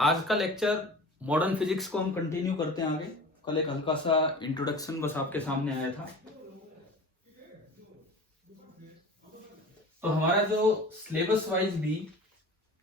आज का lecture modern physics को हम कंटिन्यू करते हैं आगे। कल एक हल्का सा इंट्रोडक्शन बस आपके सामने आया था। तो हमारा जो सिलेबस वाइज भी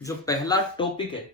जो पहला टॉपिक है,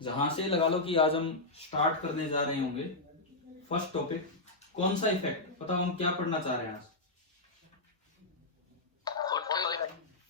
जहां से लगा लो कि आज हम स्टार्ट करने जा रहे होंगे। फर्स्ट टॉपिक कौन सा इफेक्ट, पता हम क्या पढ़ना चाह रहे हैं आज?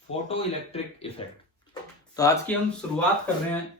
Photo electric effect. तो आज की हम शुरुआत कर रहे हैं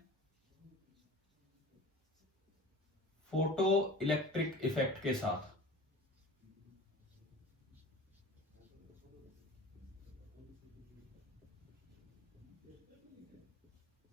फोटो इलेक्ट्रिक इफेक्ट के साथ।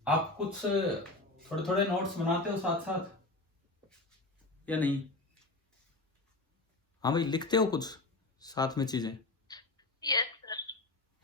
आप कुछ थोड़े थोड़े नोट्स बनाते हो साथ साथ या नहीं? हाँ भाई, लिखते हो कुछ साथ में चीजें? Yes sir.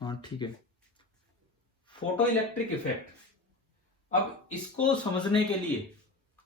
हाँ ठीक है। फोटो इलेक्ट्रिक इफेक्ट, अब इसको समझने के लिए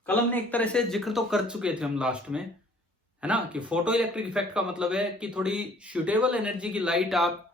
कल हमने एक तरह से जिक्र तो कर चुके थे हम लास्ट में, है ना, कि फोटो इलेक्ट्रिक इफेक्ट का मतलब है कि थोड़ी सूटेबल एनर्जी की लाइट आप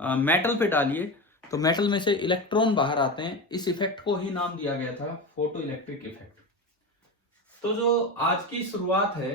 मेटल पे डालिए तो मेटल में से इलेक्ट्रॉन बाहर आते हैं। इस इफेक्ट को ही नाम दिया गया था फोटो इलेक्ट्रिक इफेक्ट। तो जो आज की शुरुआत है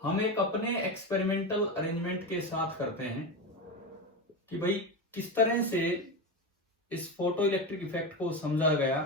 हम एक अपने एक्सपेरिमेंटल अरेंजमेंट के साथ करते हैं कि भाई किस तरह से इस फोटो इलेक्ट्रिक इफेक्ट को समझा गया।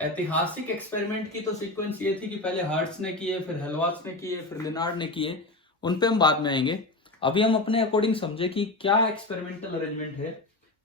ऐतिहासिक एक्सपेरिमेंट की तो सीक्वेंस ये थी कि पहले हर्ट्ज ने किए, फिर हेलवाच ने किए, फिर लिनार्ड ने किए, उन पे हम बाद में आएंगे। अभी हम अपने अकॉर्डिंग समझे कि क्या एक्सपेरिमेंटल अरेंजमेंट है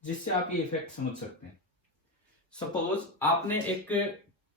जिससे आप ये इफेक्ट समझ सकते हैं। सपोज आपने एक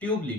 ट्यूब ली,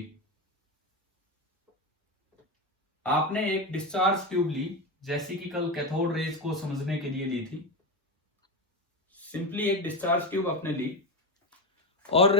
आपने एक डिस्चार्ज ट्यूब ली, जैसी कि कल कैथोड रेज को समझने के लिए ली थी। सिंपली एक डिस्चार्ज ट्यूब आपने ली और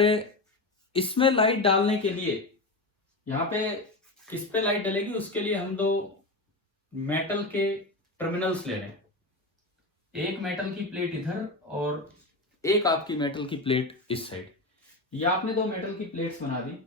इसमें लाइट डालने के लिए यहां पे किस पे लाइट डलेगी, उसके लिए हम दो मेटल के टर्मिनल्स ले लें। एक मेटल की प्लेट इधर और एक आपकी मेटल की प्लेट इस साइड। ये आपने दो मेटल की प्लेट्स बना दी।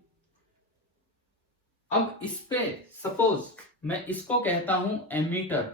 अब इस पे सपोज मैं इसको कहता हूं एमीटर।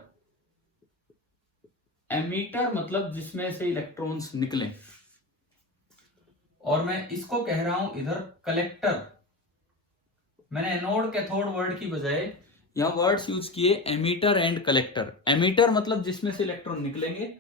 एमीटर मतलब जिसमें से इलेक्ट्रॉन्स निकले, और मैं इसको कह रहा हूं इधर कलेक्टर। मैंने एनोड कैथोड वर्ड की बजाय यहां वर्ड्स यूज किए एमीटर एंड कलेक्टर। एमीटर मतलब जिसमें से इलेक्ट्रॉन निकलेंगे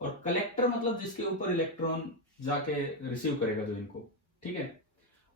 और कलेक्टर मतलब जिसके ऊपर इलेक्ट्रॉन जाके रिसीव करेगा जो इनको, ठीक है।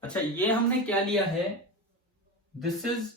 अच्छा, ये हमने क्या लिया है? This is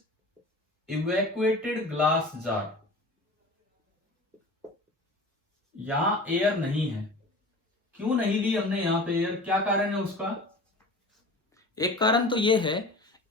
evacuated glass jar. यहां एयर नहीं है। क्यों नहीं ली हमने यहां पे एयर? क्या कारण है उसका? एक कारण तो ये है,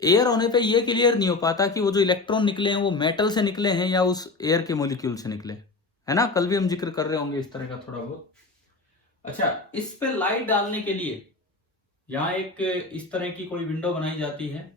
एयर होने पे ये क्लियर नहीं हो पाता कि वो जो इलेक्ट्रॉन निकले हैं वो मेटल से निकले हैं या उस एयर के मॉलिक्यूल से निकले, है ना। कल भी हम जिक्र कर रहे होंगे इस तरह का थोड़ा बहुत। अच्छा, इस पे लाइट डालने के लिए यहां एक इस तरह की कोई विंडो बनाई जाती है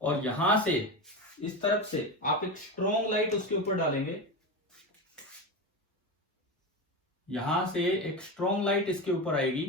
और यहां से इस तरफ से आप एक स्ट्रॉन्ग लाइट उसके ऊपर डालेंगे। यहां से एक स्ट्रॉन्ग लाइट इसके ऊपर आएगी।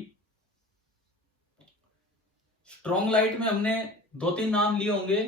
स्ट्रॉन्ग लाइट में हमने दो तीन नाम लिए होंगे,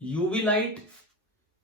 यूवी लाइट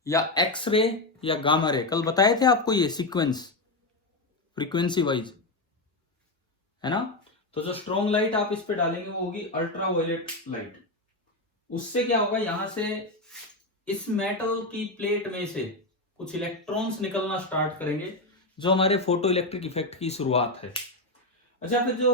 या एक्सरे या गामा रे। कल बताए थे आपको ये सीक्वेंस फ्रीक्वेंसी वाइज, है ना। तो जो स्ट्रॉन्ग लाइट आप इस पे डालेंगे वो होगी अल्ट्रा वायलेट लाइट। उससे क्या होगा, यहां से इस मेटल की प्लेट में से कुछ इलेक्ट्रॉन्स निकलना स्टार्ट करेंगे, जो हमारे फोटो इलेक्ट्रिक इफेक्ट की शुरुआत है। अच्छा, फिर जो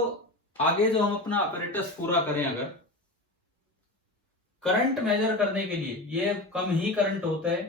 आगे जो हम अपना अपरेटस पूरा करें, अगर करंट मेजर करने के लिए ये कम ही करंट होता है,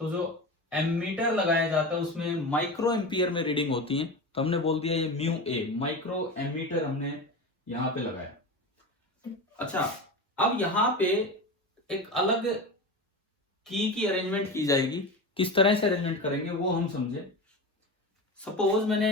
तो जो एमीटर लगाया जाता है उसमें माइक्रो एम्पियर में रीडिंग होती है, तो हमने बोल दिया ये म्यू ए, माइक्रो एमीटर हमने यहां पे लगाया। अच्छा, अब यहां पे एक अलग की अरेंजमेंट की जाएगी। किस तरह से अरेंजमेंट करेंगे वो हम समझे। सपोज मैंने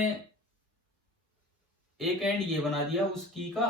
एक एंड ये बना दिया उस की का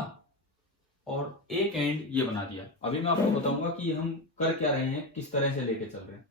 और एक एंड ये बना दिया। अभी मैं आपको बताऊंगा कि हम कर क्या रहे हैं, किस तरह से लेके चल रहे हैं।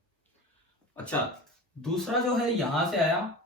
अच्छा, दूसरा जो है यहां से आया,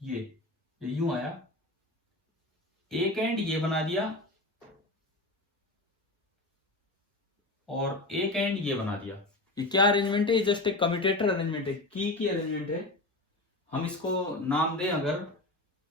ये यूं आया, एक एंड ये बना दिया और एक एंड ये बना दिया। ये क्या अरेंजमेंट है? ये जस्ट एक कम्यूटेटर अरेंजमेंट है, की अरेंजमेंट है। हम इसको नाम दें अगर,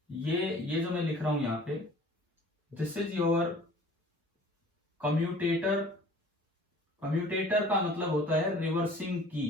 ये जो मैं लिख रहा हूं यहाँ पे, this is your commutator. Commutator का मतलब होता है रिवर्सिंग की,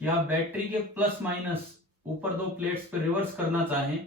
कि आप बैटरी के प्लस माइनस ऊपर दो प्लेट्स पे रिवर्स करना चाहें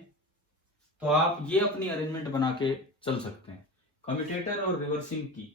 तो आप ये अपनी अरेंजमेंट बना के चल सकते हैं, कम्यूटेटर और रिवर्सिंग की।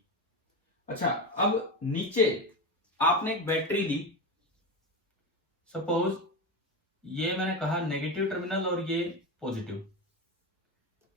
अच्छा, अब नीचे आपने एक बैटरी ली, सपोज ये मैंने कहा नेगेटिव टर्मिनल और ये पॉजिटिव,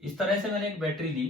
इस तरह से मैंने एक बैटरी ली,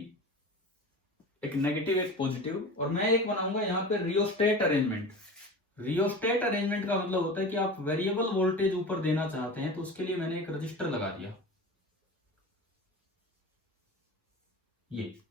एक नेगेटिव एक पॉजिटिव, और मैं एक बनाऊंगा यहाँ पे रियोस्टेट अरेंजमेंट। रियोस्टेट अरेंजमेंट का मतलब होता है कि आप वेरिएबल वोल्टेज ऊपर देना चाहते हैं, तो उसके लिए मैंने एक रजिस्टर लगा दिया। ये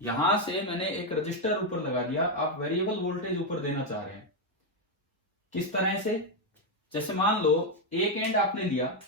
यहां से मैंने एक रजिस्टर ऊपर लगा दिया, आप वेरिएबल वोल्टेज ऊपर देना चाह रहे हैं। किस तरह से? जैसे मान लो एक एंड आपने लिया,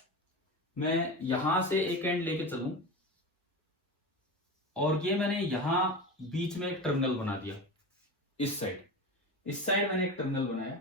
मैं यहां से एक एंड लेके चलूं, और ये मैंने यहां बीच में एक टर्मिनल बना दिया, इस साइड मैंने एक टर्मिनल बनाया।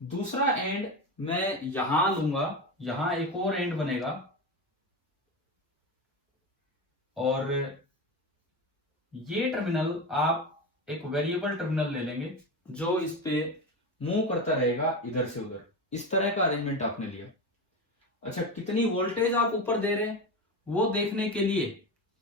दूसरा एंड मैं यहां लूंगा, यहां एक और एंड बनेगा, और ये टर्मिनल आप एक वेरिएबल टर्मिनल ले लेंगे जो इस पे मूव करता रहेगा इधर से उधर। इस तरह का अरेंजमेंट आपने लिया। अच्छा, कितनी वोल्टेज आप ऊपर दे रहे हैं वो देखने के लिए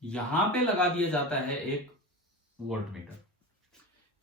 यहां पे लगा दिया जाता है एक वोल्टमीटर।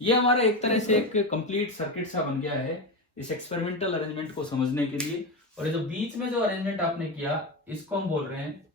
ये हमारा एक तरह से एक कंप्लीट सर्किट सा बन गया है इस एक्सपेरिमेंटल अरेंजमेंट को समझने के लिए। और ये जो बीच में जो अरेंजमेंट आपने किया, इसको हम बोल रहे हैं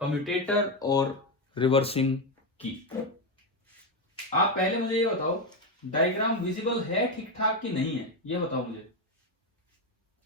कम्यूटेटर और रिवर्सिंग की। आप पहले मुझे ये बताओ, डायग्राम विजिबल है ठीक ठाक कि नहीं है, ये बताओ मुझे।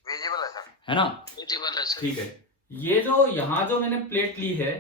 विजिबल है सर, है ना? विजिबल है सर। ठीक है। ये जो यहां जो मैंने प्लेट ली है,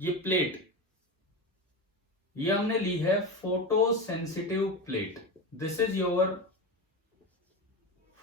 ये प्लेट, ये हमने ली है photo sensitive plate. This is your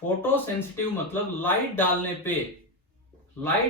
photo sensitive, मतलब लाइट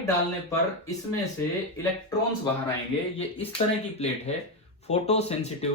डालने पर इसमें से इलेक्ट्रॉन्स बाहर आएंगे। ये इस तरह की प्लेट है, फोटो सेंसिटिव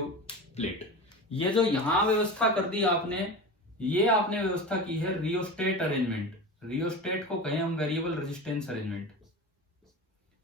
प्लेट। ये जो यहां व्यवस्था कर दी आपने, ये आपने व्यवस्था की है रियोस्टेट अरेंजमेंट। रियोस्टेट को कहें हम वेरिएबल रेजिस्टेंस अरेंजमेंट।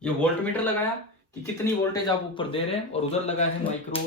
ये वोल्टमीटर लगाया कि कितनी वोल्टेज आप ऊपर दे रहे हैं, और उधर लगा है माइक्रो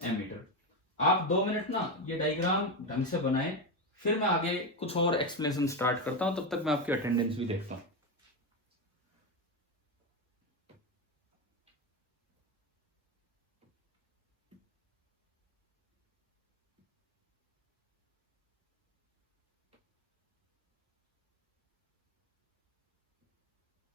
एमीटर। आप 2 मिनट ना ये डायग्राम ढंग से बनाएं, फिर मैं आगे कुछ और एक्सप्लेनेशन स्टार्ट करता हूं। तब तक मैं आपकी अटेंडेंस भी देखता हूं।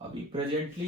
अभी प्रेजेंटली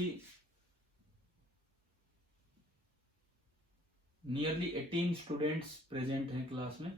नियरली 18 स्टूडेंट्स प्रेजेंट हैं क्लास में।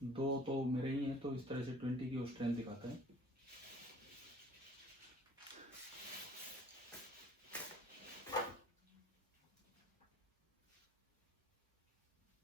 2 तो मेरे ही हैं, तो इस तरह से 20 की स्ट्रेंथ दिखाता है।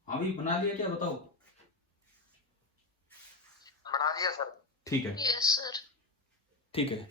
अभी बना लिया क्या, बताओ? बना दिया सर। ठीक है, यस सर। ठीक है।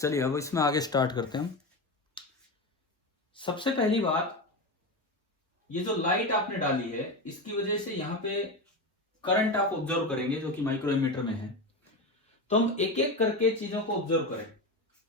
चलिए अब इसमें आगे स्टार्ट करते हैं हम। सबसे पहली बात, ये जो लाइट आपने डाली है, इसकी वजह से यहाँ पे करंट आप ऑब्जर्व करेंगे जो कि माइक्रोमीटर में है। तो हम एक एक करके चीजों को ऑब्जर्व करें।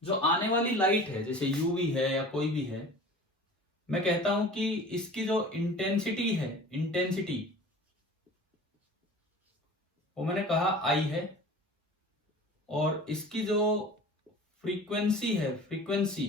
जो आने वाली लाइट है, जैसे यूवी है या कोई भी है, मैं कहता हूं कि इसकी जो इंटेंसिटी है, इंटेंसिटी वो मैंने कहा आई है, और इसकी जो फ्रीक्वेंसी है, फ्रीक्वेंसी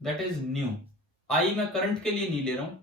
दैट इज न्यू। आई मैं करंट के लिए नहीं ले रहा हूं,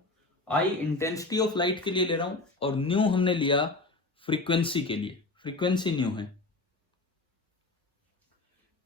आई इंटेंसिटी ऑफ लाइट के लिए ले रहा हूं, और न्यू हमने लिया फ्रीक्वेंसी के लिए, फ्रीक्वेंसी न्यू है।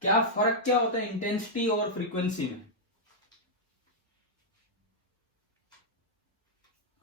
क्या फर्क क्या होता है इंटेंसिटी और फ्रीक्वेंसी में?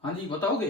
हाँ जी बताओगे,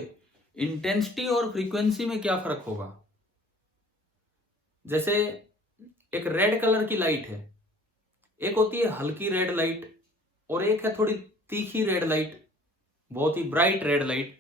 इंटेंसिटी और फ्रीक्वेंसी में क्या फर्क होगा? जैसे एक रेड कलर की लाइट है, एक होती है हल्की रेड लाइट, और एक है थोड़ी तीखी रेड लाइट, बहुत ही ब्राइट रेड लाइट।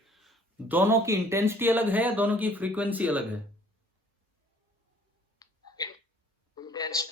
दोनों की इंटेंसिटी अलग है, दोनों की फ्रीक्वेंसी अलग है।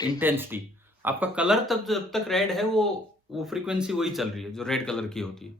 इंटेंसिटी आपका कलर तब जब तक रेड है वो फ्रीक्वेंसी वही चल रही है जो रेड कलर की होती है।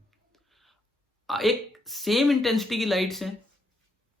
एक सेम इंटेंसिटी की लाइट्स हैं,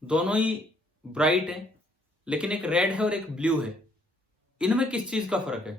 दोनों ही ब्राइट हैं, लेकिन एक रेड है और एक ब्लू है। इनमें किस चीज का फर्क है?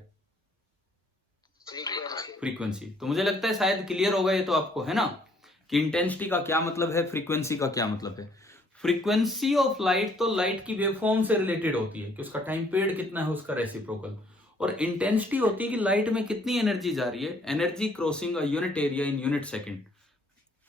फ्रीक्वेंसी। तो मुझे लगता है शायद क्लियर होगा ये तो आपको, है ना, कि इंटेंसिटी का क्या मतलब है, फ्रीक्वेंसी का क्या मतलब है। फ्रीक्वेंसी ऑफ लाइट तो लाइट की वेवफॉर्म से रिलेटेड होती है कि उसका टाइम पीरियड कितना है, उसका रेसिप्रोकल। और इंटेंसिटी होती है कि लाइट में कितनी एनर्जी जा रही है, energy crossing a unit area in unit second,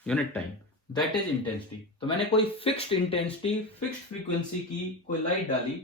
unit time, that is intensity. तो मैंने कोई फिक्स्ड इंटेंसिटी, फिक्स्ड फ्रीक्वेंसी की कोई लाइट डाली,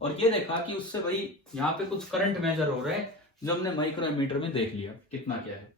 और ये देखा कि उससे भाई यहाँ पे कुछ करंट मेजर हो रहा है, जो हमने माइक्रोमीटर में देख लिया कितना क्या है।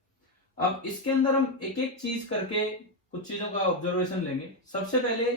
अब इसके अंदर हम एक एक चीज करके कुछ चीजों का ऑब्जर्वेशन लेंगे। सबसे पहले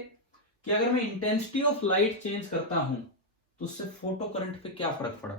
कि अगर मैं इंटेंसिटी ऑफ लाइट चेंज करता हूं तो उससे फोटो करंट पे क्या फर्क पड़ा।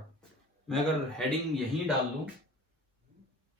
मैं अगर हेडिंग यही डाल दूं,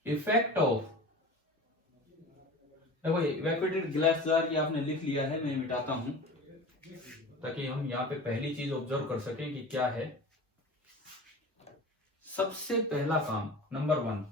इफेक्ट ऑफ, देखो इवेपोरेटेड ग्लास जार, ये आपने लिख लिया है, मैं मिटाता हूं ताकि हम यहाँ पे पहली चीज ऑब्जर्व कर सकें कि क्या है। सबसे पहला काम, number 1,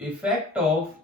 effect of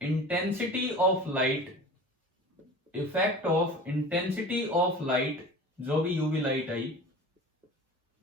intensity of light, effect of intensity of light, जो भी UV light I,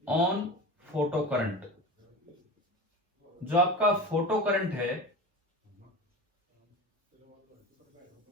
on photo current. जो आपका फोटो करंट है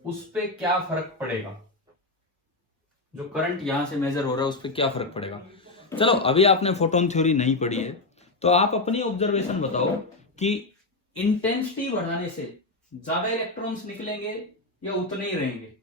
उस पे क्या फर्क पड़ेगा, जो करंट यहां से मेजर हो रहा है उस पे क्या फर्क पड़ेगा। चलो अभी आपने फोटोन थ्योरी नहीं पढ़ी है, तो आप अपनी ऑब्जर्वेशन बताओ कि इंटेंसिटी बढ़ाने से ज्यादा इलेक्ट्रॉन्स निकलेंगे या उतने ही रहेंगे?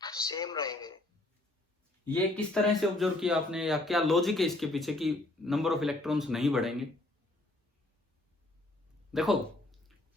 सेम रहेंगे। ये किस तरह से ऑब्जर्व किया आपने, या क्या लॉजिक है इसके पीछे कि नंबर ऑफ इलेक्ट्रॉन्स नहीं बढ़ेंगे? देखो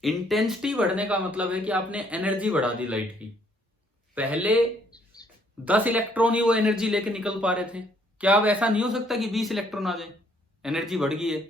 इंटेंसिटी बढ़ने का मतलब है कि आपने एनर्जी बढ़ा दी लाइट की। पहले 10 इलेक्ट्रॉन ही वो एनर्जी लेके निकल पा रहे थे, क्या अब ऐसा नहीं हो सकता कि 20 इलेक्ट्रॉन आ जाए? एनर्जी बढ़ गई है,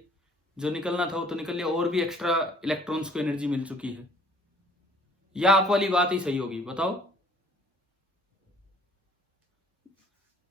जो निकलना था वो तो निकल लिया, और भी एक्स्ट्रा इलेक्ट्रॉन्स को एनर्जी मिल चुकी है। या आप वाली बात ही सही होगी, बताओ।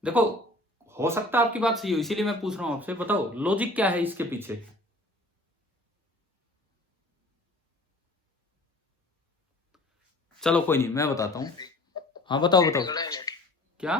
देखो हो सकता है आपकी बात सही हो, इसीलिए मैं पूछ रहा हूं आपसे, बताओ लॉजिक क्या है इसके पीछे। चलो कोई नहीं, मैं बताता हूं। हाँ बताओ बताओ। क्या?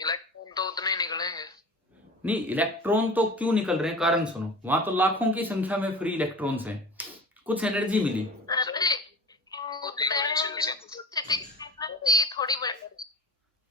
इलेक्ट्रॉन तो उतने ही निकलेंगे। नहीं, इलेक्ट्रॉन तो क्यों निकल रहे हैं, कारण सुनो। वहां तो लाखों की संख्या में फ्री इलेक्ट्रॉन्स हैं, कुछ एनर्जी मिली। थोड़ी बढ़ेगी,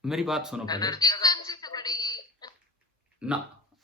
मेरी बात सुनो पहले एनर्जी से बढ़ेगी ना।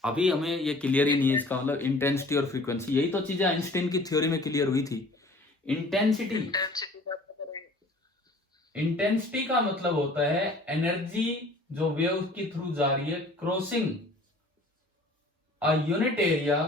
अभी हमें ये क्लियर ही नहीं है इसका मतलब इंटेंसिटी और फ्रीक्वेंसी। यही तो चीजें आइंस्टाइन की थ्योरी में क्लियर हुई थी। इंटेंसिटी का मतलब होता है एनर्जी जो वेव के थ्रू जा रही है, crossing a unit area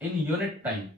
in unit time.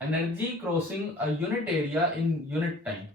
Energy crossing a unit area in unit time.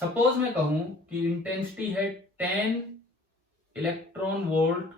Suppose मैं कहूं कि इंटेंसिटी है 10 इलेक्ट्रॉन वोल्ट,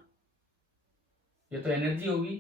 ये तो एनर्जी होगी,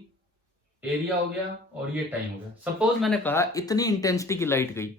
एरिया हो गया और ये टाइम हो गया। सपोज मैंने कहा इतनी इंटेंसिटी की लाइट गई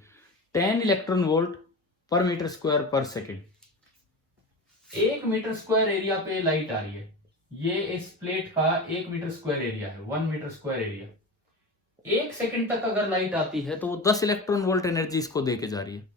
10 इलेक्ट्रॉन वोल्ट पर मीटर स्क्वायर पर सेकेंड। 1 मीटर स्क्वायर एरिया पे लाइट आ रही है, ये इस प्लेट का 1 मीटर स्क्वायर एरिया है, 1 मीटर स्क्वायर एरिया। 1 सेकेंड तक अगर लाइट आती है तो वो 10 इलेक्ट्रॉन वोल्ट एनर्जी इसको देके जा रही है।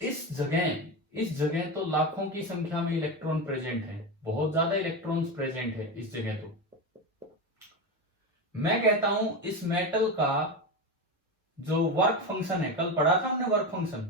इस जगह तो लाखों की संख्या में इलेक्ट्रॉन प्रेजेंट है, बहुत ज्यादा इलेक्ट्रॉन्स प्रेजेंट है इस जगह। तो मैं कहता हूं इस मेटल का जो वर्क फंक्शन है, कल पढ़ा था हमने work function.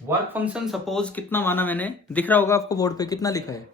Work function suppose कितना माना मैंने, दिख रहा होगा आपको बोर्ड पे, कितना लिखा है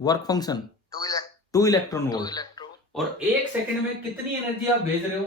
work function? 2 electron volt. Electron. और 1 सेकंड में कितनी एनर्जी आप भेज रहे हो?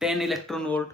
10 इलेक्ट्रॉन वोल्ट।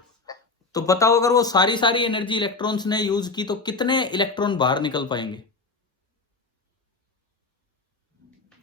तो बताओ अगर वो सारी एनर्जी इलेक्ट्रॉन्स ने यूज की तो कितने इलेक्ट्रॉन बाहर निकल पाएंगे?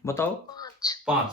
बताओ। 5,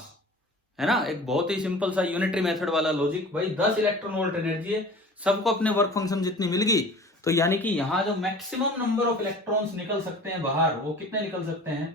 है ना? एक बहुत ही सिंपल सा यूनिटरी मेथड वाला लॉजिक। भाई 10 इलेक्ट्रॉन वोल्ट एनर्जी है, सबको अपने वर्क फंक्शन जितनी मिल गई, तो यानी कि यहां जो मैक्सिमम नंबर ऑफ इलेक्ट्रॉन्स निकल सकते हैं बाहर, वो कितने निकल सकते हैं?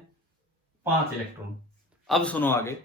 5 इलेक्ट्रॉन। अब सुनो आगे,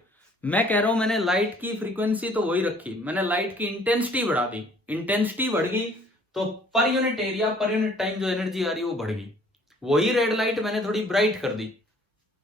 मैं कह रहा हूं मैंने लाइट की फ्रीक्वेंसी तो वही रखी, मैंने लाइट की इंटेंसिटी बढ़ा दी। इंटेंसिटी बढ़ गई तो per unit area, per unit time जो एनर्जी आ रही है वो बढ़ गई। वही रेड लाइट मैंने थोड़ी ब्राइट कर दी,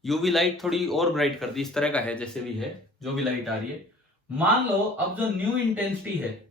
यूवी लाइट थोड़ी और ब्राइट कर दी, इस तरह का है जैसे भी है जो भी लाइट आ रही है। मान लो अब जो न्यू इंटेंसिटी है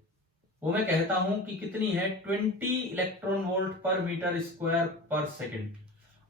वो मैं कहता हूं कि कितनी है? 20 इलेक्ट्रॉन वोल्ट पर मीटर स्क्वायर पर सेकेंड।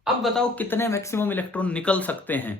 अब बताओ कितने मैक्सिमम इलेक्ट्रॉन निकल सकते हैं?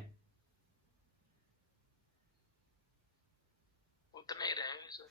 उतने ही रहेंगे सर।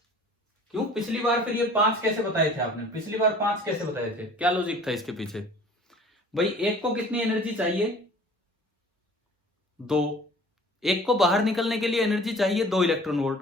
क्यों? पिछली बार फिर ये 5 कैसे बताए थे आपने? पिछली बार 5 कैसे बताए थे? क्या लॉजिक था इसके पीछे? भाई एक को कितनी एनर्जी चाहिए? 2। एक को बाहर निकलने के लिए एनर्जी चाहिए 2 इलेक्ट्रॉन वोल्ट।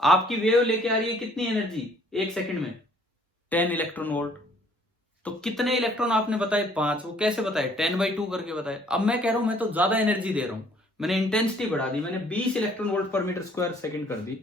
आपकी वेव लेके आ रही है कितनी एनर्जी 1 सेकंड में? 10 इलेक्ट्रॉन वोल्ट। तो कितने इलेक्ट्रॉन आपने बताए? 5। वो कैसे बताए? 10/2 करके बताए। अब मैं कह रहा हूं मैं तो ज्यादा एनर्जी दे रहा हूं, मैंने इंटेंसिटी बढ़ा दी, मैंने 20 इलेक्ट्रॉन वोल्ट पर मीटर स्क्वायर सेकंड कर दी।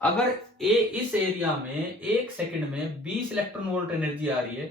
अगर इस एरिया में 1 सेकंड में 20 इलेक्ट्रॉन वोल्ट एनर्जी आ रही है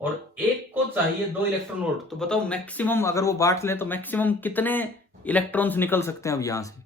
और एक को चाहिए 2 इलेक्ट्रॉन वोल्ट, तो बताओ मैक्सिमम अगर वो बांट ले तो मैक्सिमम कितने इलेक्ट्रॉन्स निकल सकते हैं अब यहां से?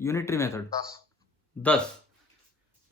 Unitary method 10।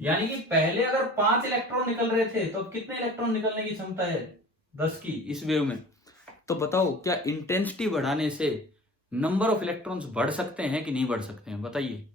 यानी कि पहले अगर 5 इलेक्ट्रॉन निकल रहे थे तो अब कितने इलेक्ट्रॉन निकलने की क्षमता है? 10 की इस वेव में। तो बताओ क्या इंटेंसिटी बढ़ाने से नंबर ऑफ इलेक्ट्रॉन्स बढ़ सकते हैं कि नहीं बढ़ सकते हैं? बताइए।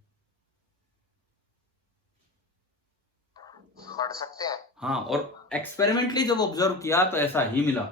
बढ़ सकते हैं। हाँ, और एक्सपेरिमेंटली जब ऑब्जर्व किया तो ऐसा ही मिला।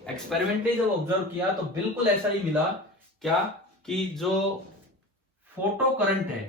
एक्सपेरिमेंटली जब ऑब्जर्व किया तो बिल्कुल ऐसा ही मिला। क्या? कि जो फोटो करंट है,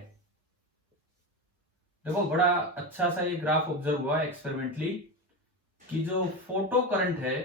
देखो बड़ा अच्छा सा ये ग्राफ ऑब्जर्व हुआ एक्सपेरिमेंटली, कि जो फोटो करंट है,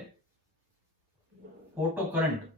फोटो करंट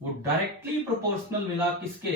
वो डायरेक्टली प्रोपोर्शनल मिला किसके?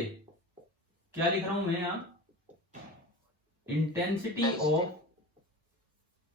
क्या लिख रहा हूं मैं यहां? Intensity of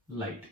light.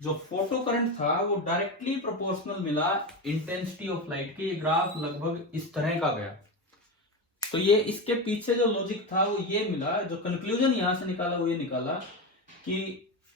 जो फोटो करंट था वो डायरेक्टली प्रोपोर्शनल मिला इंटेंसिटी ऑफ लाइट के। ये ग्राफ लगभग इस तरह का गया। तो ये इसके पीछे जो लॉजिक था वो ये मिला, जो कंक्लूजन यहां से निकाला वो ये निकाला कि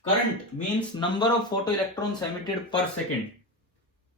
current means number of photo electrons emitted per second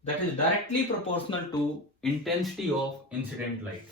that is directly proportional to intensity of incident light.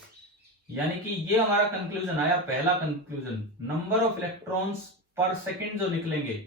यानी कि ये हमारा कंक्लूजन आया, पहला conclusion, number of electrons per second जो निकलेंगे,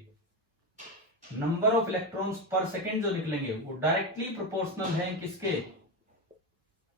number of electrons per second जो निकलेंगे वो डायरेक्टली प्रोपोर्शनल है किसके?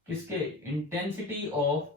किसके? इंटेंसिटी ऑफ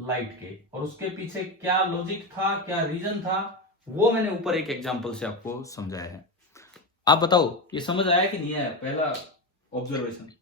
लाइट के। और उसके पीछे क्या लॉजिक था, क्या रीजन था, वो मैंने ऊपर एक एग्जांपल से आपको समझाया है। आप बताओ ये समझ आया कि नहीं आया पहला ऑब्जर्वेशन?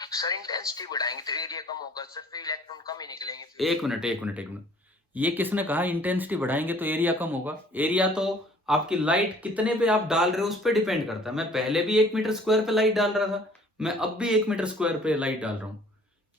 सर इंटेंसिटी बढ़ाएंगे तो एरिया कम होगा सर, फिर इलेक्ट्रॉन कम ही निकलेंगे फिर। एक मिनट, ये किसने कहा इंटेंसिटी बढ़ाएंगे तो एरिया कम होगा? एरिया तो आपकी लाइट कितने पे आप डाल रहे हो उस पर डिपेंड करता है। मैं पहले भी 1 मीटर स्क्वायर पे लाइट डाल रहा था, मैं अब भी 1 मीटर स्क्वायर पे लाइट डाल रहा हूं।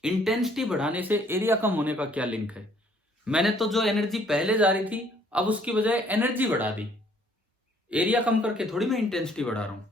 इंटेंसिटी बढ़ाने से एरिया कम होने का क्या लिंक है? मैंने तो जो एनर्जी पहले जा रही थी अब उसकी बजाय एनर्जी बढ़ा दी, एरिया कम करके थोड़ी मैं इंटेंसिटी बढ़ा रहा हूं।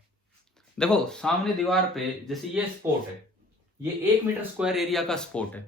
देखो सामने दीवार पे जैसे ये स्पॉट है, ये 1 मीटर स्क्वायर एरिया का स्पॉट है।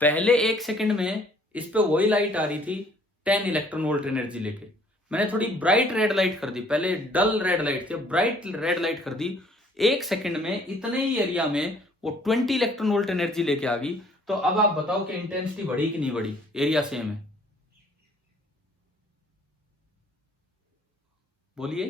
पहले 1 सेकंड में इस पे वही लाइट आ रही थी 10 इलेक्ट्रॉन वोल्ट एनर्जी लेके। मैंने थोड़ी ब्राइट रेड लाइट कर दी, पहले डल रेड लाइट थी, ब्राइट रेड लाइट कर दी। 1 सेकंड में इतने ही एरिया में वो 20 इलेक्ट्रॉन वोल्ट एनर्जी लेके आ गई। तो अब आप बताओ कि इंटेंसिटी बढ़ी कि नहीं बढ़ी? एरिया सेम है, बोलिए,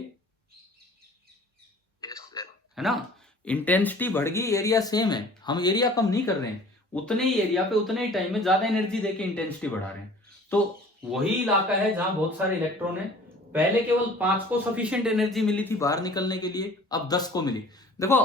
है ना? इंटेंसिटी बढ़ गई, एरिया सेम है, हम एरिया कम नहीं कर रहे हैं, उतने ही एरिया पे उतने ही टाइम में ज्यादा एनर्जी देके इंटेंसिटी बढ़ा रहे हैं। तो वही इलाका है जहां बहुत सारे इलेक्ट्रॉन है। पहले केवल 5 को सफिशिएंट एनर्जी मिली थी बाहर निकलने के लिए, अब 10 को मिली। देखो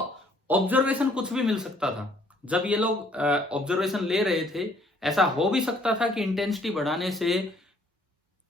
ऑब्जर्वेशन कुछ भी मिल सकता था। जब ये लोग ऑब्जर्वेशन ले रहे थे ऐसा हो भी सकता था कि इंटेंसिटी बढ़ाने से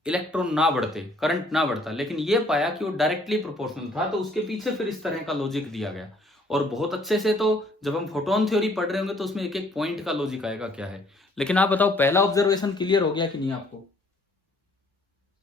इलेक्ट्रॉन ना बढ़ते, करंट ना बढ़ता, लेकिन ये पाया कि वो डायरेक्टली प्रोपोर्शनल था, तो उसके पीछे फिर इस तरह का लॉजिक दिया गया। और बहुत अच्छे से, तो जब हम फोटोन थ्योरी पढ़ रहे होंगे तो उसमें एक एक पॉइंट का लॉजिक आएगा क्या है। लेकिन आप बताओ, पहला ऑब्जर्वेशन क्लियर हो गया कि नहीं आपको?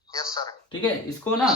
Yes sir. ठीक है, इसको ना,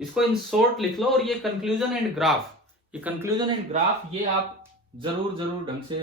इसको इन शॉर्ट लिख लो। और ये कंक्लूजन एंड ग्राफ, ये कंक्लूजन एंड ग्राफ ये आप जरूर जरूर ढंग से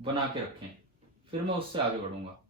बना के रखें, फिर मैं उससे आगे बढ़ूंगा।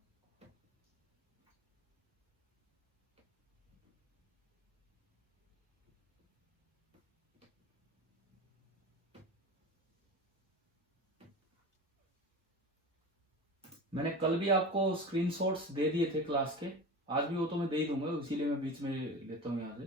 मैंने कल भी आपको स्क्रीनशॉट्स दे दिए थे क्लास के, आज भी वो तो मैं दे ही दूंगा, इसीलिए मैं बीच में लेता हूँ यहाँ से,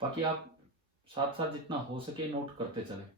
ताकि आप साथ साथ जितना हो सके नोट करते चले।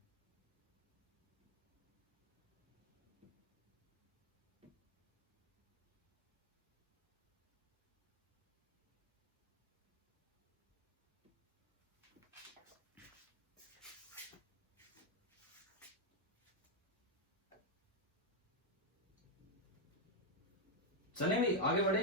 चले भाई, आगे बढ़े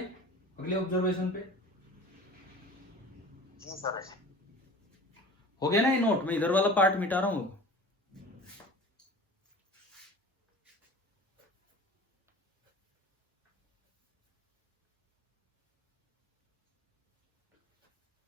अगले ऑब्जर्वेशन पे। जी सर। हो गया ना ये नोट? मैं इधर वाला पार्ट मिटा रहा हूँ।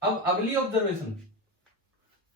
अब अगली ऑब्जर्वेशन।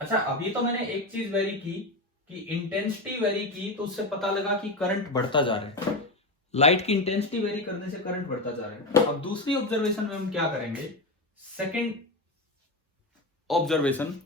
अच्छा, अभी तो मैंने एक चीज वेरी की कि इंटेंसिटी वेरी की, तो उससे पता लगा कि करंट बढ़ता जा रहा है। लाइट की इंटेंसिटी वेरी करने से करंट बढ़ता जा रहा है। अब दूसरी ऑब्जर्वेशन में हम क्या करेंगे, सेकंड ऑब्जर्वेशन,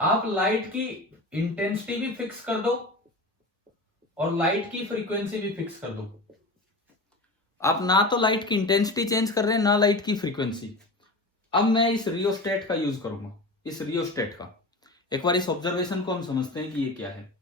आप लाइट की इंटेंसिटी भी फिक्स कर दो और लाइट की फ्रीक्वेंसी भी फिक्स कर दो। आप ना तो लाइट की इंटेंसिटी चेंज कर रहे हैं, ना लाइट की फ्रीक्वेंसी। अब मैं इस रियोस्टेट का यूज करूंगा, इस रियोस्टेट का। एक बार इस ऑब्जर्वेशन को हम समझते हैं कि ये क्या है।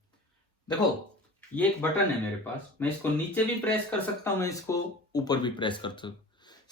देखो, ये एक बटन है मेरे पास, मैं इसको नीचे भी प्रेस कर सकता हूं, मैं इसको ऊपर भी प्रेस कर सकता हूं।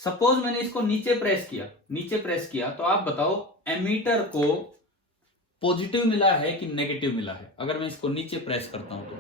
सपोज मैंने इसको नीचे प्रेस किया, तो आप बताओ एमीटर को पॉजिटिव मिला है कि नेगेटिव मिला है, अगर मैं इसको नीचे प्रेस करता हूं तो?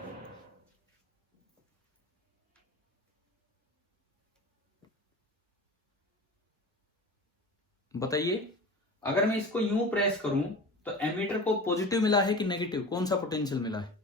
बताइए, अगर मैं इसको यूं प्रेस करूं तो एमीटर को पॉजिटिव मिला है कि नेगेटिव? कौन सा पोटेंशियल मिला है?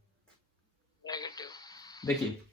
नेगेटिव। देखिए,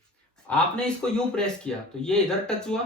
आपने इसको यूं प्रेस किया तो ये इधर टच हुआ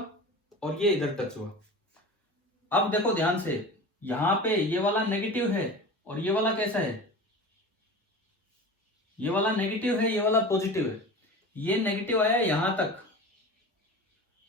और ये इधर टच हुआ। अब देखो ध्यान से, यहां पे ये वाला नेगेटिव है और ये वाला कैसा है? ये वाला नेगेटिव है, ये वाला पॉजिटिव है। ये नेगेटिव आया यहां तक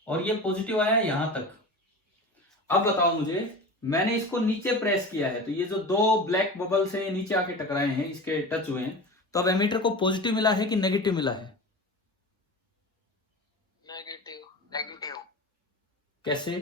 और ये पॉजिटिव आया यहां तक। अब बताओ मुझे, मैंने इसको नीचे प्रेस किया है तो ये जो दो ब्लैक बबल्स हैं नीचे आके टकराए हैं, इसके टच हुए हैं, तो अब एमीटर को पॉजिटिव मिला है कि नेगेटिव मिला है? नेगेटिव। नेगेटिव। कैसे?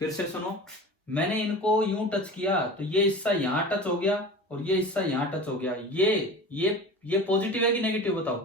फिर से सुनो, मैंने इनको यूं टच किया तो ये हिस्सा यहां टच हो गया और ये हिस्सा यहां टच हो गया। ये पॉजिटिव है कि नेगेटिव बताओ?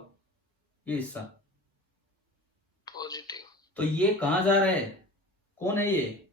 ये हिस्सा पॉजिटिव। तो ये कहां जा रहा है? कौन है ये?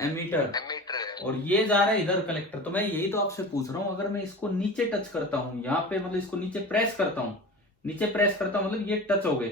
एमीटर। एमीटर। और ये जा रहा है इधर कलेक्टर। तो मैं यही तो आपसे पूछ रहा हूं, अगर मैं इसको नीचे टच करता हूं यहाँ पे, मतलब इसको नीचे प्रेस करता हूं, मतलब ये टच हो गए।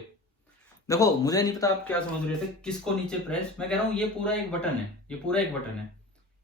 देखो, मुझे नहीं पता आप क्या समझ रहे थे, किसको नीचे प्रेस। मैं कह रहा हूं ये पूरा एक बटन है, ये पूरा एक बटन है।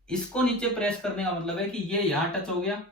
इसको नीचे प्रेस करने का मतलब है कि ये यहां टच हो गया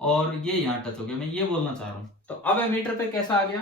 और ये यहां टच हो गया, मैं ये बोलना चाह रहा हूं। तो अब एमीटर पे कैसा आ गया?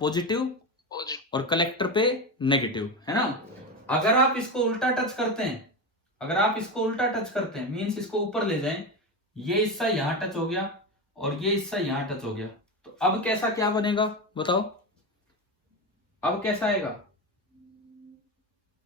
पॉजिटिव, और कलेक्टर पे नेगेटिव, है ना? अगर आप इसको उल्टा टच करते हैं, मीन्स इसको ऊपर ले जाएं, ये हिस्सा यहां टच हो गया और ये हिस्सा यहां टच हो गया, तो अब कैसा क्या बनेगा बताओ? अब कैसा आएगा?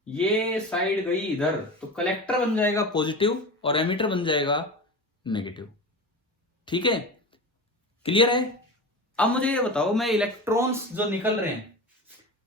ये साइड गई इधर, तो कलेक्टर बन जाएगा पॉजिटिव और एमीटर बन जाएगा नेगेटिव। ठीक है, क्लियर है? अब मुझे ये बताओ, मैं इलेक्ट्रॉन्स जो निकल रहे हैं,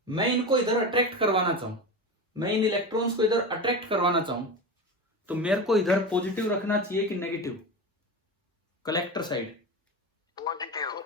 मैं इनको इधर अट्रैक्ट करवाना चाहूं, मैं इन इलेक्ट्रॉन्स को इधर अट्रैक्ट करवाना चाहूं, तो मेरे को इधर पॉजिटिव रखना चाहिए कि negative? Collector side positive.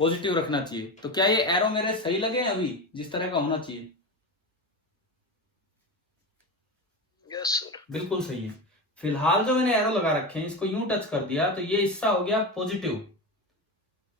Positive रखना चाहिए। तो क्या ये एरो मेरे सही लगे हैं अभी, जिस तरह का होना चाहिए? Yes sir. बिल्कुल सही है। फिलहाल जो मैंने एरो लगा रखे हैं, इसको यूं टच कर दिया तो ये हिस्सा हो गया पॉजिटिव,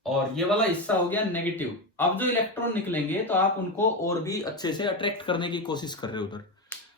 और ये वाला हिस्सा हो गया नेगेटिव। अब जो इलेक्ट्रॉन निकलेंगे तो आप उनको और भी अच्छे से अट्रैक्ट करने की कोशिश कर रहे हो उधर।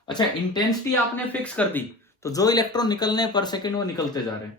अच्छा, इंटेंसिटी आपने फिक्स कर दी तो जो इलेक्ट्रॉन निकलने पर सेकेंड वो निकलते जा रहे हैं।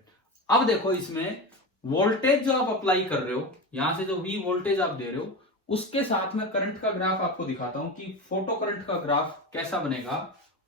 अब देखो इसमें वोल्टेज जो आप अप्लाई कर रहे हो, यहां से जो V वोल्टेज आप दे रहे हो, उसके साथ में करंट का ग्राफ आपको दिखाता हूं कि फोटो करंट का ग्राफ कैसा बनेगा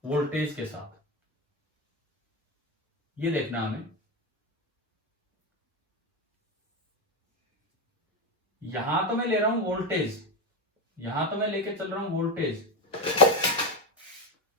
वोल्टेज के साथ। ये देखना हमें, यहां तो मैं ले रहा हूं वोल्टेज, यहां तो मैं लेके चल रहा हूं वोल्टेज,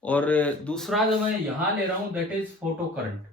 और दूसरा जो मैं यहां ले रहा हूं दैट इज फोटो करंट।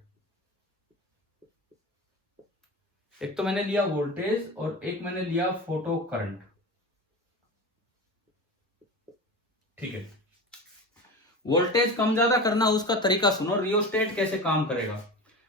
एक तो मैंने लिया वोल्टेज और एक मैंने लिया फोटो करंट। ठीक है, वोल्टेज कम ज्यादा करना उसका तरीका सुनो। रियोस्टेट कैसे काम करेगा।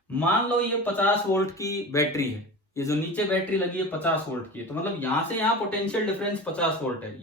मान लो ये 50 वोल्ट की बैटरी है, ये जो नीचे बैटरी लगी है 50 वोल्ट की है, तो मतलब यहां से यहां पोटेंशियल डिफरेंस 50 वोल्ट है।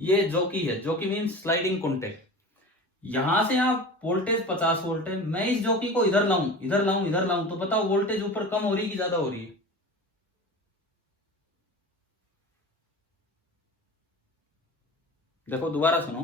ये जोकी है, जोकी मीन्स स्लाइडिंग कॉन्टेक्ट। यहां से यहां वोल्टेज 50 वोल्ट है, मैं इस जोकी को इधर लाऊं इधर लाऊं इधर लाऊं, तो बताओ वोल्टेज ऊपर कम हो रही है कि ज्यादा हो रही है। देखो दोबारा सुनो,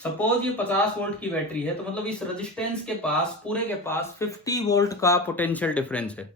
सपोज ये 50 वोल्ट की बैटरी है, तो मतलब इस रेजिस्टेंस के पास पूरे के पास 50 वोल्ट का पोटेंशियल डिफरेंस है।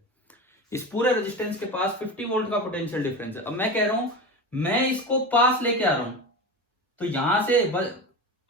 इस पूरे रेजिस्टेंस के पास 50 वोल्ट का पोटेंशियल डिफरेंस है। अब मैं कह रहा हूं मैं इसको पास लेके आ रहा हूं, तो यहां से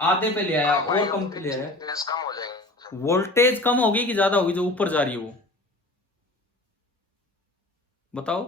आधे पे ले आया और कम पे ले आया, कम हो जाएगा। वोल्टेज कम होगी कि ज्यादा होगी जो ऊपर जा रही है वो, बताओ।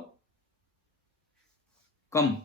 कम,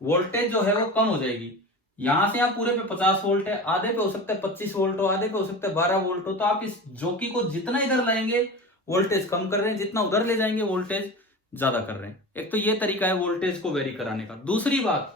वोल्टेज जो है वो कम हो जाएगी। यहां से यहां पूरे पे 50 वोल्ट है, आधे पे हो सकता है 25 वोल्ट हो, आधे पे हो सकता है 12 वोल्ट हो, तो आप इस जोकी को जितना इधर लाएंगे वोल्टेज कम कर रहे हैं, जितना उधर ले जाएंगे वोल्टेज ज्यादा कर रहे हैं। एक तो ये तरीका है वोल्टेज को वेरी कराने का। दूसरी बात,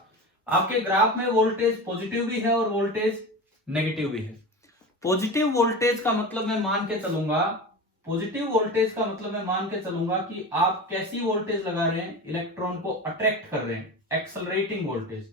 आपके ग्राफ में वोल्टेज पॉजिटिव भी है और वोल्टेज नेगेटिव भी है। पॉजिटिव वोल्टेज का मतलब मैं मान के चलूंगा, पॉजिटिव वोल्टेज का मतलब मैं मान के चलूंगा कि आप कैसी वोल्टेज लगा रहे हैं, इलेक्ट्रॉन को अट्रैक्ट कर रहे हैं, एक्सेलरेटिंग वोल्टेज।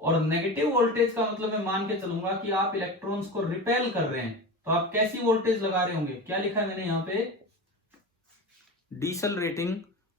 और नेगेटिव वोल्टेज का मतलब मैं मान के चलूंगा कि आप इलेक्ट्रॉन्स को रिपेल कर रहे हैं, तो आप कैसी वोल्टेज लगा रहे होंगे। क्या लिखा है मैंने यहां पे, डिसेलरेटिंग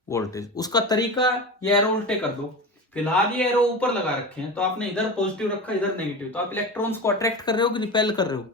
वोल्टेज। उसका तरीका ये एरो उल्टे कर दो। फिलहाल ये एरो ऊपर लगा रखे हैं, तो आपने इधर पॉजिटिव रखा इधर नेगेटिव, तो आप इलेक्ट्रॉन्स को अट्रैक्ट कर रहे हो कि रिपेल कर रहे हो,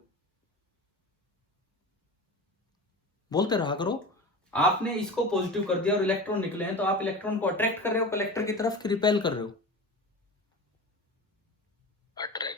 बोलते रहा करो। आपने इसको पॉजिटिव कर दिया और इलेक्ट्रॉन निकले हैं, तो आप इलेक्ट्रॉन को अट्रैक्ट कर रहे हो कलेक्टर की तरफ कि रिपेल कर रहे हो,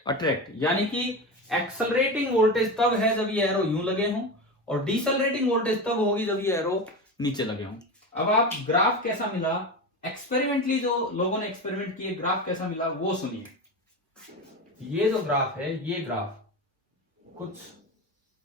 अट्रैक्ट। यानी कि एक्सेलरेटिंग वोल्टेज तब है जब ये एरो यूं लगे हों, और डिसेलरेटिंग वोल्टेज तब होगी जब ये एरो नीचे लगे हों। अब आप ग्राफ कैसा मिला, एक्सपेरिमेंटली जो लोगों ने एक्सपेरिमेंट किए ग्राफ कैसा मिला वो सुनिए। ये जो ग्राफ है, ये ग्राफ कुछ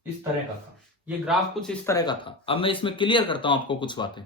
इस तरह का था, ये ग्राफ कुछ इस तरह का था। अब मैं इसमें क्लियर करता हूं आपको कुछ बातें।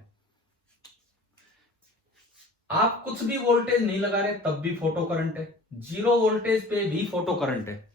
आप कुछ भी वोल्टेज नहीं लगा रहे तब भी फोटो करंट है, जीरो वोल्टेज पे भी फोटो करंट है,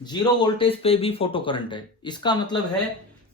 जीरो वोल्टेज पे भी फोटो करंट है। इसका मतलब है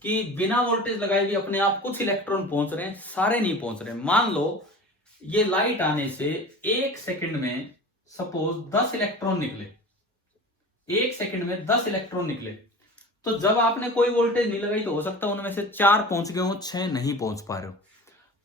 कि बिना वोल्टेज लगाए भी अपने आप कुछ इलेक्ट्रॉन पहुंच रहे हैं, सारे नहीं पहुंच रहे। मान लो ये लाइट आने से 1 सेकंड में सपोज 10 इलेक्ट्रॉन निकले, 1 सेकंड में 10 इलेक्ट्रॉन निकले, तो जब आपने कोई वोल्टेज नहीं लगाई तो हो सकता है उनमें से 4 पहुंच गए हो, 6 नहीं पहुंच पा रहे हो।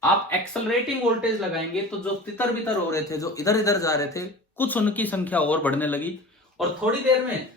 आप एक्सेलरेटिंग वोल्टेज लगाएंगे तो जो तितर बितर हो रहे थे, जो इधर इधर जा रहे थे, कुछ उनकी संख्या और बढ़ने लगी, और थोड़ी देर में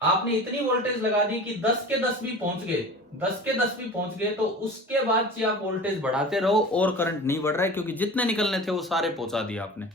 आपने इतनी वोल्टेज लगा दी कि 10 के 10 भी पहुंच गए, 10 के 10 भी पहुंच गए, तो उसके बाद से आप वोल्टेज बढ़ाते रहो और करंट नहीं बढ़ रहा है, क्योंकि जितने निकलने थे वो सारे पहुंचा दिए आपने।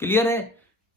क्लियर है।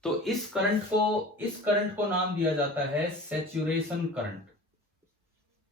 तो इस करंट को नाम दिया जाता है सैचुरेशन करंट।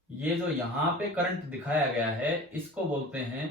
ये जो यहां पे करंट दिखाया गया है इसको बोलते हैं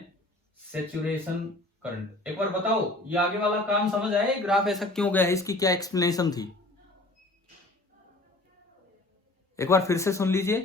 सैचुरेशन करंट। एक बार बताओ ये आगे वाला काम समझ आया, ग्राफ ऐसा क्यों गया है, इसकी क्या एक्सप्लेनेशन थी, एक बार फिर से सुन लीजिए।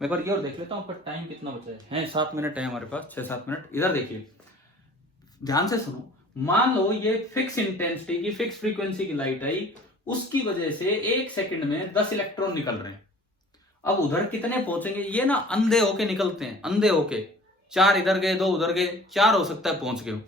मैं एक बार ये और देख लेता हूं आपका टाइम कितना बचा है 7 मिनट है हमारे पास, 6-7 मिनट। इधर देखिए, ध्यान से सुनो। मान लो ये फिक्स इंटेंसिटी की, फिक्स फ्रीक्वेंसी की लाइट आई, उसकी वजह से 1 सेकंड में 10 इलेक्ट्रॉन निकल रहे हैं। अब उधर कितने पहुंचेंगे, ये ना अंधे होके निकलते हैं, अंधे होके, 4 इधर गए 2 उधर गए, 4 हो सकता है पहुंच गए हो।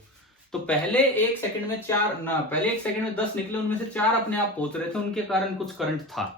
तो पहले 1 सेकंड में 4 ना, पहले 1 सेकंड में 10 निकले, उनमें से 4 अपने आप पहुंच रहे थे, उनके कारण कुछ करंट था।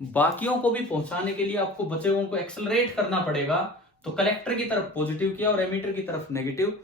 बाकियों को भी पहुंचाने के लिए आपको बचे हुओं को एक्सेलरेट करना पड़ेगा। तो कलेक्टर की तरफ पॉजिटिव किया और एमीटर की तरफ नेगेटिव।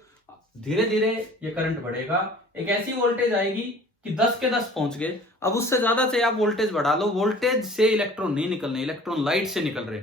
धीरे धीरे ये करंट बढ़ेगा, एक ऐसी वोल्टेज आएगी कि 10 के 10 पहुंच गए। अब उससे ज्यादा से आप वोल्टेज बढ़ा लो, वोल्टेज से इलेक्ट्रॉन नहीं निकल रहे, इलेक्ट्रॉन लाइट से निकल रहे।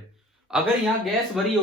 अगर यहाँ गैस भरी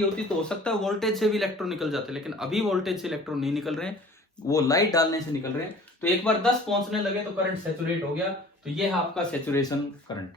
होती तो हो सकता है वोल्टेज से भी इलेक्ट्रॉन निकल जाते, लेकिन अभी वोल्टेज से इलेक्ट्रॉन नहीं निकल रहे, वो लाइट डालने से निकल रहे हैं। तो एक बार 10 पहुंचने लगे तो करंट सैचुरेट हो गया, तो ये है आपका सैचुरेशन करंट।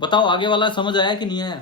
बताओ आगे वाला समझ आया कि नहीं आया?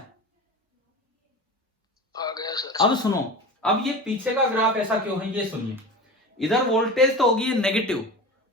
आ गया सर। अब सुनो, अब ये पीछे का ग्राफ ऐसा क्यों है ये सुनिए। इधर वोल्टेज तो होगी नेगेटिव,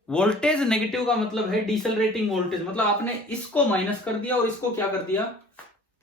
वोल्टेज नेगेटिव का मतलब है डिसेलरेटिंग वोल्टेज, मतलब आपने इसको माइनस कर दिया और इसको क्या कर दिया,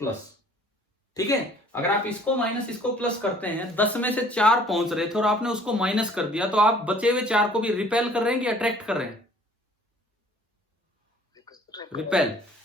प्लस। ठीक है, अगर आप इसको माइनस इसको प्लस करते हैं, 10 में से 4 पहुंच रहे थे और आपने उसको माइनस कर दिया, तो आप बचे हुए 4 को भी रिपेल कर रहे हैं कि अट्रैक्ट कर रहे हैं?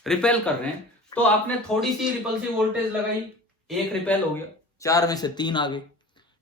रिपेल कर रहे हैं। तो आपने थोड़ी सी रिपल्सिव वोल्टेज लगाई, 1 रिपेल हो गया, 4 में से 3 आ गए।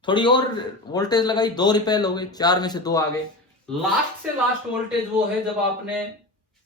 थोड़ी और वोल्टेज लगाई, 2 रिपेल हो गए, 4 में से 2 आ गए। लास्ट से लास्ट वोल्टेज वो है जब आपने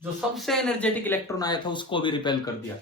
जो सबसे एनर्जेटिक इलेक्ट्रॉन आया था उसको भी रिपेल कर दिया।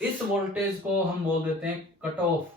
इस वोल्टेज को हम बोल देते हैं कट ऑफ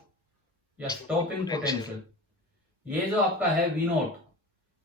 या स्टॉपिंग पोटेंशियल। ये जो आपका है V0,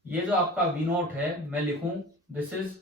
ये जो आपका V0 है, मैं लिखूं दिस इज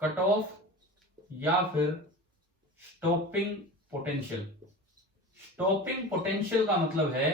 कट ऑफ या फिर स्टॉपिंग पोटेंशियल। स्टॉपिंग पोटेंशियल का मतलब है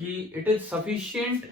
कि इट इज सफिशिएंट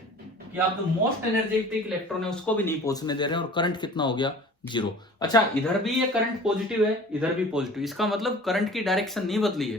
कि आप जो मोस्ट एनर्जेटिक इलेक्ट्रॉन है उसको भी नहीं पहुंचने दे रहे हैं, और करंट कितना हो गया, 0। अच्छा, इधर भी ये करंट पॉजिटिव है, इधर भी पॉजिटिव, इसका मतलब करंट की डायरेक्शन नहीं बदली है,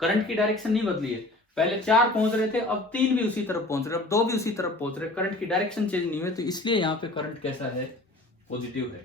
करंट की डायरेक्शन नहीं बदली है। पहले 4 पहुंच रहे थे, अब 3 भी उसी तरफ पहुंच रहे, अब 2 भी उसी तरफ पहुंच रहे, करंट की डायरेक्शन चेंज नहीं हुई, तो इसलिए यहां पे करंट कैसा है, पॉजिटिव है।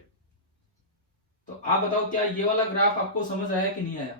तो आप बताओ क्या ये वाला ग्राफ आपको समझ आया कि नहीं आया?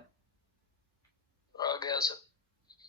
आ गया सर।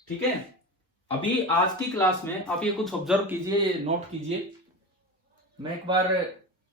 ठीक है, अभी आज की क्लास में आप ये कुछ ऑब्जर्व कीजिए, ये नोट कीजिए। मैं एक बार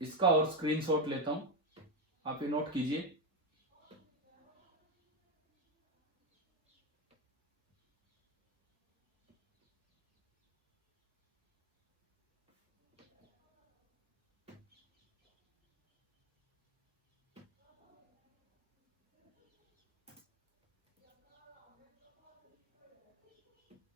इसका और स्क्रीनशॉट लेता हूं, आप ये नोट कीजिए।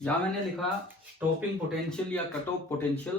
यहां मैंने लिखा स्टॉपिंग पोटेंशियल या कट ऑफ पोटेंशियल।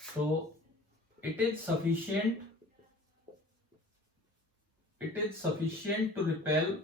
तो it is sufficient to repel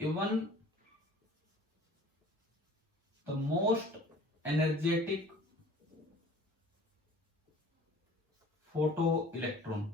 even the most energetic photoelectron।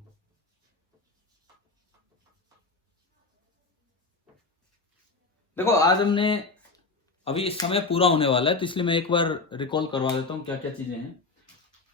देखो आज हमने, अभी समय पूरा होने वाला है तो इसलिए मैं एक बार रिकॉल करवा देता हूं क्या क्या चीजें हैं।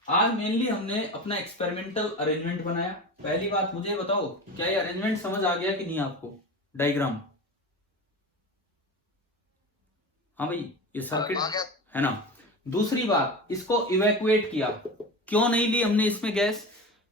आज मेनली हमने अपना एक्सपेरिमेंटल अरेंजमेंट बनाया। पहली बात मुझे बताओ, क्या ये अरेंजमेंट समझ आ गया कि नहीं आपको, डायग्राम? हाँ भाई, ये सर्किट है ना। दूसरी बात, इसको इवैक्यूएट किया। क्यों नहीं ली हमने इसमें गैस?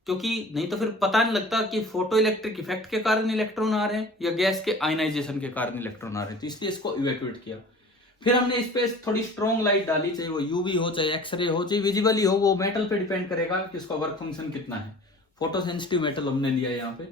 क्योंकि नहीं तो फिर पता नहीं लगता कि फोटो इलेक्ट्रिक इफेक्ट के कारण इलेक्ट्रॉन आ रहे हैं या गैस के आयनाइजेशन के कारण इलेक्ट्रॉन आ रहे हैं, तो इसलिए इसको इवैक्यूएट किया। फिर हमने इस पे थोड़ी स्ट्रॉन्ग लाइट डाली, चाहे वो यूवी हो, चाहे एक्सरे हो, चाहे विजिबल ही हो, वो मेटल पे डिपेंड करेगा कि उसका वर्क फंक्शन कितना है। फोटो सेंसिटिव मेटल हमने लिया है यहाँ पे।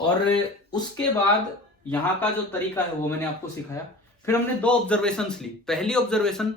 और उसके बाद यहाँ का जो तरीका है वो मैंने आपको सिखाया। फिर हमने 2 ऑब्जर्वेशंस ली। पहली ऑब्जर्वेशन,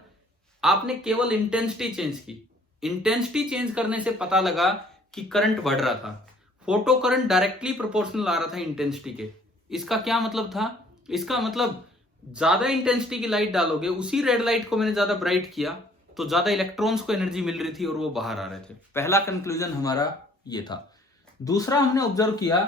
आपने केवल इंटेंसिटी चेंज की। इंटेंसिटी चेंज करने से पता लगा कि करंट बढ़ रहा था। फोटो करंट डायरेक्टली प्रोपोर्शनल आ रहा था इंटेंसिटी के। इसका क्या मतलब था? इसका मतलब ज्यादा इंटेंसिटी की लाइट डालोगे, उसी रेड लाइट को मैंने ज्यादा ब्राइट किया तो ज्यादा इलेक्ट्रॉन्स को एनर्जी मिल रही थी और वो बाहर आ रहे थे। पहला कंक्लूजन हमारा ये था। दूसरा, हमने ऑब्जर्व किया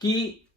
कि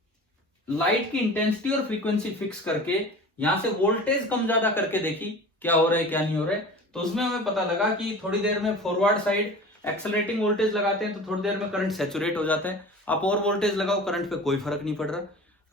लाइट की इंटेंसिटी और फ्रीक्वेंसी फिक्स करके यहां से वोल्टेज कम ज्यादा करके देखी क्या हो रहा है क्या नहीं हो रहा है। तो उसमें हमें पता लगा कि थोड़ी देर में फॉरवर्ड साइड एक्सेलरेटिंग वोल्टेज लगाते हैं तो थोड़ी देर में करंट सैचुरेट हो जाता है। आप और वोल्टेज लगाओ, करंट पे कोई फर्क नहीं पड़ रहा।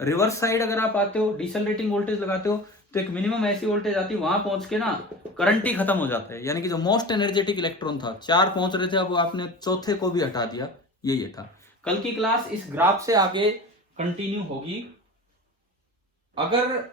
रिवर्स साइड अगर आप आते हो, डिसेलरेटिंग वोल्टेज लगाते हो, तो एक मिनिमम ऐसी वोल्टेज आती है, वहां पहुंच के ना करंट ही खत्म हो जाता है। यानी कि जो मोस्ट एनर्जेटिक इलेक्ट्रॉन था, 4 पहुंच रहे थे, अब आपने चौथे को भी हटा दिया, ये था। कल की क्लास इस ग्राफ से आगे कंटिन्यू होगी। अगर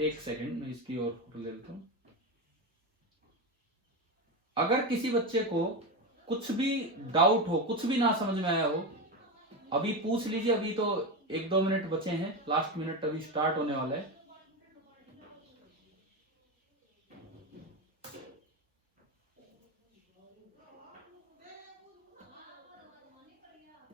एक सेकंड मैं इसकी और फोटो ले लेता हूं। अगर किसी बच्चे को कुछ भी डाउट हो, कुछ भी ना समझ में आया हो, अभी पूछ लीजिए। अभी तो 1-2 मिनट बचे हैं, लास्ट मिनट अभी स्टार्ट होने वाला है।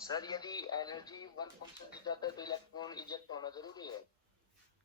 सर यदि एनर्जी वर्क फंक्शन से जाता है तो इलेक्ट्रॉन इजेक्ट होना जरूरी है?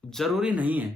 जरूरी नहीं है,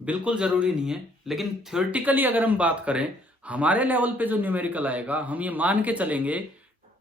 बिल्कुल जरूरी नहीं है। लेकिन थ्योरेटिकली अगर हम बात करें, हमारे लेवल पे जो न्यूमेरिकल आएगा, हम ये मान के चलेंगे,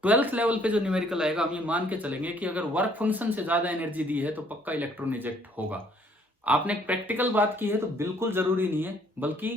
12th लेवल पे जो न्यूमेरिकल आएगा, हम ये मान के चलेंगे कि अगर वर्क फंक्शन से ज्यादा एनर्जी दी है तो पक्का इलेक्ट्रॉन इजेक्ट होगा। आपने प्रैक्टिकल बात की है तो बिल्कुल जरूरी नहीं है, बल्कि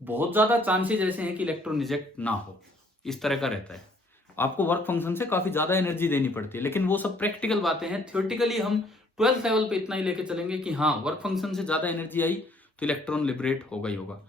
बहुत ज्यादा चांसेस ऐसे हैं कि इलेक्ट्रॉन इजेक्ट ना हो, इस तरह का रहता है। आपको वर्क फंक्शन से काफी ज्यादा एनर्जी देनी पड़ती है, लेकिन वो सब प्रैक्टिकल बातें हैं। थ्योरेटिकली हम 12th लेवल पे इतना ही लेके चलेंगे कि हाँ, वर्क फंक्शन से ज्यादा एनर्जी आई तो इलेक्ट्रॉन लिबरेट होगा ही होगा।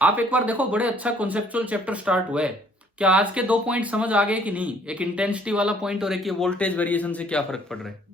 आप एक बार देखो, बड़े अच्छा कॉन्सेप्चुअल चैप्टर स्टार्ट हुआ है। क्या आज के 2 पॉइंट समझ आ गए कि नहीं? एक इंटेंसिटी वाला पॉइंट और एक ये वोल्टेज वेरिएशन से क्या फर्क पड़ रहा है,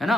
है ना?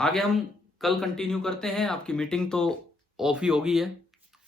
आगे हम कल कंटिन्यू करते हैं। आपकी मीटिंग तो ऑफ ही होगी है,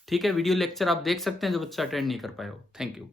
ठीक है? वीडियो लेक्चर आप देख सकते हैं जो बच्चा अटेंड नहीं कर पाए हो। Thank you.